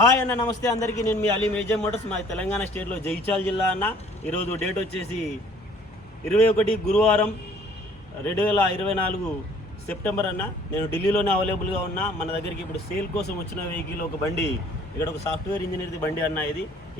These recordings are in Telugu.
హాయ్ అన్న, నమస్తే అందరికీ. నేను మీ అలీ మేజర్ మోటార్స్, మా తెలంగాణ స్టేట్లో జగిత్యాల జిల్లా అన్న. ఈరోజు డేట్ వచ్చేసి 21 గురువారం 2024 సెప్టెంబర్ అన్న. నేను ఢిల్లీలోనే అవైలబుల్గా ఉన్నా. మన దగ్గరికి ఇప్పుడు సేల్ కోసం వచ్చిన వెహికల్ ఒక బండి, ఇక్కడ ఒక సాఫ్ట్వేర్ ఇంజనీర్ది బండి అన్న.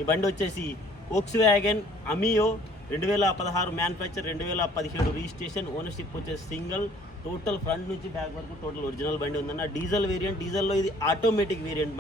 ఈ బండి వచ్చేసి వోక్స్వ్యాగన్ అమియో 2016 మ్యానుఫ్యాక్చర్, 2017 రిజిస్ట్రేషన్, ఓనర్షిప్ వచ్చేసి సింగిల్. టోటల్ ఫ్రంట్ నుంచి బ్యాక్ వరకు టోటల్ ఒరిజినల్ బండి ఉందన్న. డీజిల్ వేరియంట్, డీజిల్లో ఇది ఆటోమేటిక్ వేరియంట్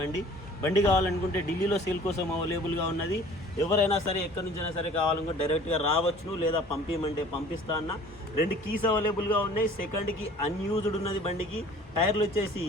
బండి కావాలనుకుంటే ఢిల్లీలో సేల్ కోసం అవైలబుల్గా ఉన్నది. ఎవరైనా సరే ఎక్కడి నుంచైనా సరే కావాలనుకుంటే డైరెక్ట్గా రావచ్చును, లేదా పంపించమంటే పంపిస్తా అన్న. 2 కీస్ అవైలబుల్గా ఉన్నాయి. సెకండ్కి అన్యూజ్డ్ ఉన్నది బండికి. టైర్లు వచ్చేసి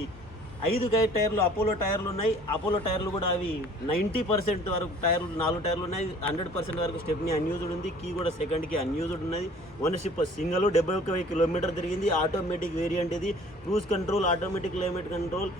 5 గైడ్ టైర్లు, అపోలో టైర్లు ఉన్నాయి. అపోలో టైర్లు కూడా అవి 90% వరకు టైర్లు, 4 టైర్లు ఉన్నాయి. 100% వరకు స్టెప్ని అన్యూజ్డ్ ఉంది. కీ కూడా సెకండ్కి అన్యూజ్డ్ ఉన్నది. ఓనర్షిప్ సింగిల్, 71 కిలోమీటర్ తిరిగింది. ఆటోమేటిక్ వేరియంట్ ఇది. Cruise control, automatic climate control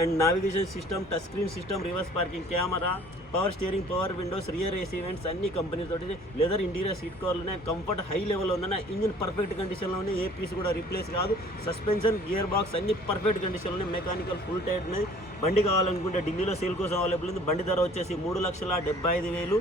and navigation system, touch screen system, reverse parking camera, power steering, power Windows, rear AC events అన్ని కంపెనీతోటి. లెదర్ ఇంటీరియర్ సీట్ కవర్లు ఉన్నాయి. కంఫర్ట్ హై లెవెల్లో ఉందన్న. ఇంజిన్ పర్ఫెక్ట్ కండిషన్లో ఉన్నాయి. ఏ పీస్ కూడా రీప్లేస్ కాదు. సస్పెన్షన్, గియర్ బాక్స్ అన్ని పర్ఫెక్ట్ కండిషన్లో ఉన్నాయి. మెకానికల్ ఫుల్ టైట్ ఉన్నది. బండి కావాలనుకుంటే ఢిల్లీలో సేల్ కోసం అవైలబుల్ ఉంది. బండి ధర వచ్చేసి 3,75,000.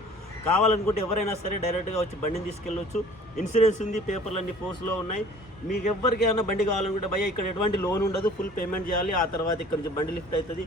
కావాలనుకుంటే ఎవరైనా సరే డైరెక్ట్గా వచ్చి బండిని తీసుకెళ్ళొచ్చు. ఇన్సూరెన్స్ ఉంది, పేపర్లు అన్ని ఫోర్స్లో ఉన్నాయి. మీకు ఎవరికైనా బండి కావాలనుకుంటే భయ్య ఇక్కడ ఎటువంటి లోన్ ఉండదు, ఫుల్ పేమెంట్ చేయాలి. ఆ తర్వాత ఇక్కడ నుంచి బండి లిఫ్ట్ అవుతుంది.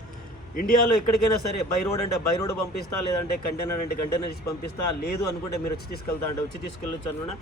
ఇండియాలో ఎక్కడికైనా సరే బై రోడ్ అంటే బై రోడ్ పంపిస్తా, లేదంటే కంటైనర్ అంటే కంటైనర్ ఇచ్చి పంపిస్తా. లేదు అనుకుంటే మీరు వచ్చి తీసుకెళ్తా అంటే వచ్చి తీసుకెళ్ళొచ్చు అన్న.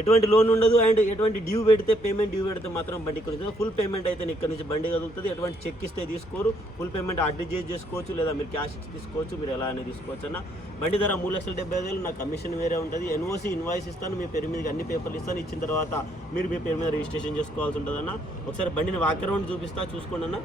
ఎటువంటి లోన్ ఉండదు. అండ్ ఎటువంటి డ్యూ పెడితే మాత్రం బండి ఇక్కడ ఫుల్ పేమెంట్ అయితే ఇక్కడ నుంచి బండి కదులుతుంది. ఎటువంటి చెక్ ఇస్తే తీసుకోరు. ఫుల్ పేమెంట్ ఆర్టీజీఎస్ చేసుకోవచ్చు, లేదా మీరు క్యాష్ ఇచ్చి తీసుకోవచ్చు. మీరు ఎలా అనేది తీసుకోవచ్చు అన్న. బండి ధర 3,75,000. నా కమిషన్ వేరే ఉంటుంది. ఎన్ఓసి ఇన్వాయిస్ ఇస్తాను, మీ పేరు మీద అన్ని పేపర్లు ఇస్తాను. ఇచ్చిన తర్వాత మీరు మీ పేరు మీద రిజిస్ట్రేషన్ చేసుకోవాల్సి ఉంటుంది అన్న. ఒకసారి బండిని వాక్ అరౌండ్ చూపిస్తా, చూసుకోండి అన్న.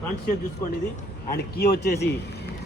ఫ్రంట్ షేప్ చూసుకోండి ఇది. అండ్ కీ వచ్చేసి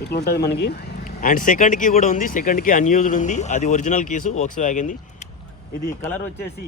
ఇట్లా ఉంటుంది మనకి. అండ్ సెకండ్ కీ కూడా ఉంది. సెకండ్ కీ అన్యూజ్డ్ ఉంది. అది ఒరిజినల్ కీసు, వోక్స్వ్యాగన్ది. ఇది కలర్ వచ్చేసి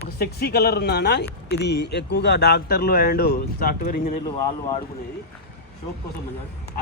ఒక సెక్సీ కలర్ ఉందన్న. ఇది ఎక్కువగా డాక్టర్లు అండ్ సాఫ్ట్వేర్ ఇంజనీర్లు వాళ్ళు వాడుకునేది. షోక్ కోసం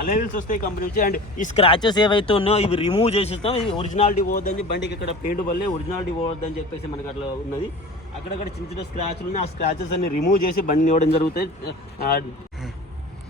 అలెవెల్స్ వస్తాయి కంపెనీ నుంచి. అండ్ ఈ స్క్రాచెస్ ఏవైతే ఉన్నాయో ఇవి రిమూవ్ చేసేస్తాం. ఇది ఒరిజినాలిటీ పోవద్దని, బండికి ఇక్కడ పెయింట్ వల్లే ఒరిజినాలిటీ పోవద్దని చెప్పేసి మనకి అట్లా ఉన్నది. అక్కడక్కడ చిన్న చిన్న స్క్రాచ్లు ఉన్నాయి. ఆ స్క్రాచెస్ అన్ని రిమూవ్ చేసి బండిని ఇవ్వడం జరుగుతుంది.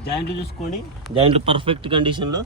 జాయింట్లు చూసుకోండి, జాయింట్లు పర్ఫెక్ట్ కండిషన్లో.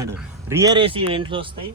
అండ్ రియర్ ఏసీ వెంట్లు వస్తాయి,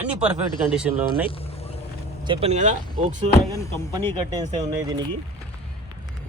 అన్ని పర్ఫెక్ట్ కండిషన్లో ఉన్నాయి. చెప్పాను కదా, వోక్స్వ్యాగన్ కంపెనీ కట్టేస్తే ఉన్నాయి. దీనికి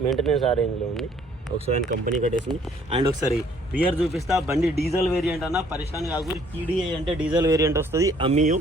మెయింటెనెన్స్ ఆ రేంజ్లో ఉంది. వోక్స్వ్యాగన్ కంపెనీ కట్టేసింది. అండ్ ఒకసారి రియర్ చూపిస్తా. బండి డీజిల్ వేరియంట్ అన్న, పరిశాన్ కాకూరి. టీడీఐ అంటే డీజిల్ వేరియంట్ వస్తుంది. అమియో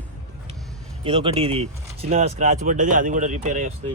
ఇదొకటి, ఇది చిన్న స్క్రాచ్ పడ్డది, అది కూడా రిపేర్ అయ్యి వస్తుంది.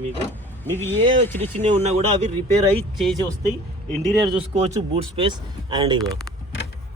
మీకు ఏ చిన్న చిన్నవి ఉన్నా కూడా అవి రిపేర్ అయ్యి చేసి వస్తాయి. ఇంటీరియర్ చూసుకోవచ్చు, బూట్ స్పేస్. అండ్ ఇగో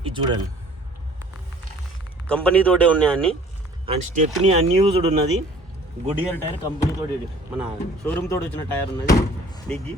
ఇది చూడండి, కంపెనీతోటే ఉన్నాయి అన్నీ. అండ్ స్టెప్ని అన్యూజ్డ్ ఉన్నది. గుడియర్ టైర్ కంపెనీతో, మన షోరూమ్ తోటి వచ్చిన టైర్ ఉన్నది. డిగ్గి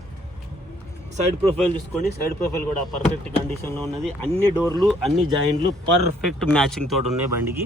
సైడ్ ప్రొఫైల్ చూసుకోండి. సైడ్ ప్రొఫైల్ కూడా పర్ఫెక్ట్ కండిషన్లో ఉన్నది. అన్ని డోర్లు, అన్ని జాయింట్లు పర్ఫెక్ట్ మ్యాచింగ్ తోటి ఉన్నాయి బండికి.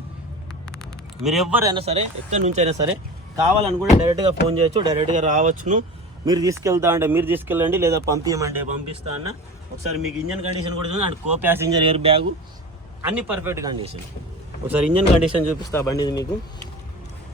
మీరు ఎవరైనా సరే ఎక్కడి నుంచి అయినా సరే కావాలనుకుంటే డైరెక్ట్గా ఫోన్ చేయొచ్చు, డైరెక్ట్గా రావచ్చును. మీరు తీసుకెళ్తా అంటే మీరు తీసుకెళ్ళండి, లేదా పంపించమంటే పంపిస్తా అన్న. ఒకసారి మీకు ఇంజన్ కండిషన్ కూడా చూడండి. And co passenger air bag అన్ని పర్ఫెక్ట్ కండిషన్. ఒకసారి ఇంజన్ కండిషన్ చూపిస్తా బండిది మీకు.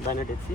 దాన్ని తెచ్చి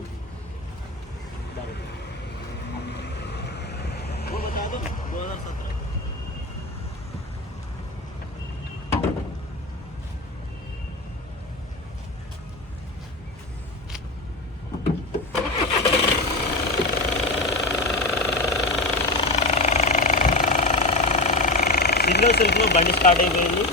సింగిల్ సెల్ఫ్లో బండి స్టార్ట్ అయిపోయింది.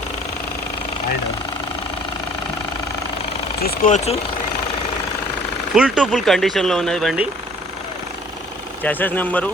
అండ్ చూసుకోవచ్చు, ఫుల్ టు ఫుల్ కండిషన్లో ఉన్నది బండి. చాసెస్ నెంబరు,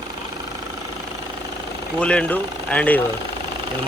కూల్ ఎండు అండ్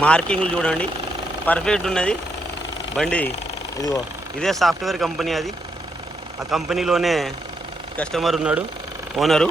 మార్కింగ్లు చూడండి, పర్ఫెక్ట్ ఉన్నది బండి. ఇదిగో ఇదే సాఫ్ట్వేర్ కంపెనీ, అది ఆ కంపెనీలోనే కస్టమర్ ఉన్నాడు, ఓనరు.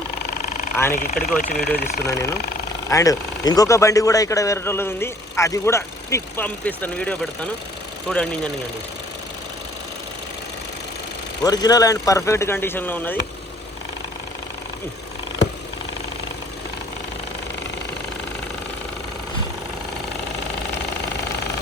ఆయనకి ఇక్కడికి వచ్చి వీడియో తీస్తున్నాను నేను. అండ్ ఇంకొక బండి కూడా ఇక్కడ వేరే వాళ్ళది ఉంది, అది కూడా మీకు పంపిస్తాను, వీడియో పెడతాను. చూడండి engine condition original and perfect కండిషన్లో ఉన్నది.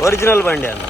ఒరిజినల్ బండి అన్న.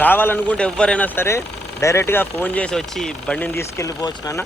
కావాలనుకుంటే ఎవరైనా సరే డైరెక్ట్గా ఫోన్ చేసి వచ్చి బండిని తీసుకెళ్ళిపోవచ్చు నాన్న.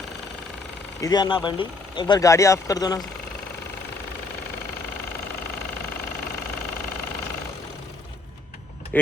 ఇది అన్న బండి. एक बार गाड़ी ऑफ कर दो ना।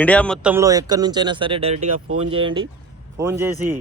ఇండియా మొత్తంలో ఎక్కడి నుంచైనా సరే డైరెక్ట్గా ఫోన్ చేయండి, ఫోన్ చేసి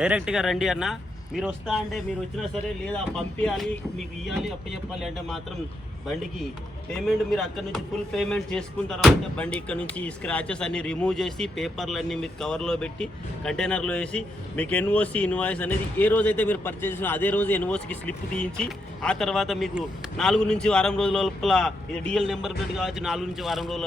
డైరెక్ట్గా రండి అన్న. మీరు వస్తా అంటే మీరు వచ్చినా సరే, లేదా పంపించాలి మీకు ఇవ్వాలి అప్పచెప్పాలి అంటే మాత్రం బండికి పేమెంట్ మీరు అక్కడ నుంచి ఫుల్ పేమెంట్ చేసుకున్న తర్వాత బండి ఇక్కడ నుంచి స్క్రాచెస్ అన్ని రిమూవ్ చేసి పేపర్లన్నీ మీకు కవర్లో పెట్టి కంటైనర్లో వేసి మీకు ఎన్ఓసి ఇన్వాయిస్ అనేది ఏ రోజైతే మీరు పర్చేస్ చేసినా అదే రోజు ఎన్ఓసికి స్లిప్ తీయించి ఆ తర్వాత మీకు 4 నుంచి వారం రోజుల లోపల ఇది డిఎల్ నెంబర్ ప్లేట్ కావచ్చు, 4 నుంచి వారం రోజుల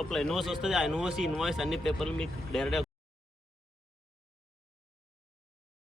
లోపల ఎన్ఓసి వస్తుంది. ఆ ఎన్ఓసి ఇన్వాయిస్ అన్ని పేపర్లు మీకు డైరెక్ట్గా